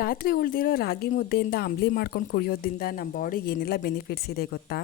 ರಾತ್ರಿ ಉಳಿದಿರೋ ರಾಗಿ ಮುದ್ದೆಯಿಂದ ಅಂಬ್ಲಿ ಮಾಡ್ಕೊಂಡು ಕುಡಿಯೋದ್ರಿಂದ ನಮ್ಮ ಬಾಡಿಗೆ ಏನೆಲ್ಲ ಬೆನಿಫಿಟ್ಸ್ ಇದೆ ಗೊತ್ತಾ?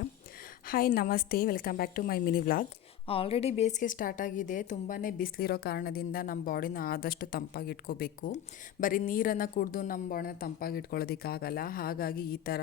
ಹಾಯ್ ನಮಸ್ತೆ, welcome back to my mini vlog. Already ಬೇಸಿಗೆ ಸ್ಟಾರ್ಟ್ ಆಗಿದೆ. ತುಂಬಾ ಬಿಸಿಲಿರೋ ಕಾರಣದಿಂದ ನಮ್ಮ ಬಾಡಿನ ಆದಷ್ಟು ತಂಪಾಗಿ ಇಟ್ಕೋಬೇಕು. ಬರೀ ನೀರನ್ನು ಕುಡಿದು ನಮ್ಮ ಬಾಡಿನ ತಂಪಾಗಿ ಇಟ್ಕೊಳ್ಳೋದಕ್ಕಾಗಲ್ಲ. ಹಾಗಾಗಿ ಈ ಥರ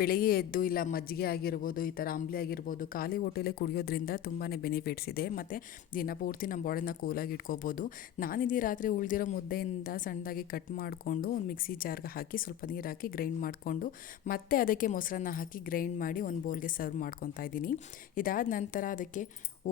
ಬೆಳಗ್ಗೆ ಎದ್ದು ಇಲ್ಲ ಮಜ್ಜಿಗೆ ಆಗಿರ್ಬೋದು, ಈ ಥರ ಅಂಬ್ಲಿ ಆಗಿರ್ಬೋದು, ಖಾಲಿ ಹೊಟ್ಟೆಲೇ ಕುಡಿಯೋದ್ರಿಂದ ತುಂಬಾ ಬೆನಿಫಿಟ್ಸ್ ಇದೆ. ಮತ್ತು ದಿನಪೂರ್ತಿ ನಮ್ಮ ಬಾಡಿನ ಕೂಲಾಗಿ ಇಟ್ಕೋಬೋದು. ನಾನಿದೀ ರಾತ್ರಿ ಉಳಿದಿರೋ ಮುದ್ದೆಯಿಂದ ಸಣ್ಣದಾಗಿ ಕಟ್ ಮಾಡಿಕೊಂಡು ಒಂದು ಮಿಕ್ಸಿ ಜಾರ್ಗೆ ಹಾಕಿ ಸ್ವಲ್ಪ ನೀರು ಹಾಕಿ ಗ್ರೈಂಡ್ ಮಾಡಿಕೊಂಡು ಮತ್ತೆ ಅದಕ್ಕೆ ಮೊಸರನ್ನ ಹಾಕಿ ಗ್ರೈಂಡ್ ಮಾಡಿ ಒಂದು ಬೌಲ್ಗೆ ಸರ್ವ್ ಮಾಡ್ಕೊತಾ ಇದ್ದೀನಿ. ಇದಾದ ನಂತರ ಅದಕ್ಕೆ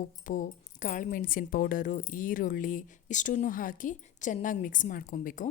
ಉಪ್ಪು, ಕಾಳು ಮೆಣಸಿನ ಪೌಡರು, ಈರುಳ್ಳಿ ಇಷ್ಟನ್ನು ಹಾಕಿ ಚೆನ್ನಾಗಿ ಮಿಕ್ಸ್ ಮಾಡ್ಕೊಬೇಕು.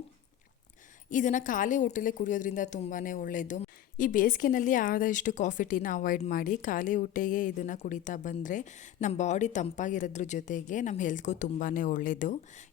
ಇದನ್ನು ಖಾಲಿ ಹೊಟ್ಟೆಲೇ ಕುಡಿಯೋದ್ರಿಂದ ತುಂಬಾ ಒಳ್ಳೆಯದು. ಈ ಬೇಸಿಗೆನಲ್ಲಿ ಆದಷ್ಟು ಕಾಫಿ ಟೀನ ಅವಾಯ್ಡ್ ಮಾಡಿ ಖಾಲಿ ಹೊಟ್ಟೆಗೆ ಇದನ್ನು ಕುಡಿತಾ ಬಂದರೆ ನಮ್ಮ ಬಾಡಿ ತಂಪಾಗಿರೋದ್ರ ಜೊತೆಗೆ ನಮ್ಮ ಹೆಲ್ತ್ಗೂ ತುಂಬಾ ಒಳ್ಳೆಯದು.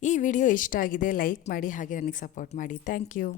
ಈ ವಿಡಿಯೋ ಇಷ್ಟ ಆಗಿದೆ, ಲೈಕ್ ಮಾಡಿ, ಹಾಗೆ ನನಗೆ ಸಪೋರ್ಟ್ ಮಾಡಿ. Thank you.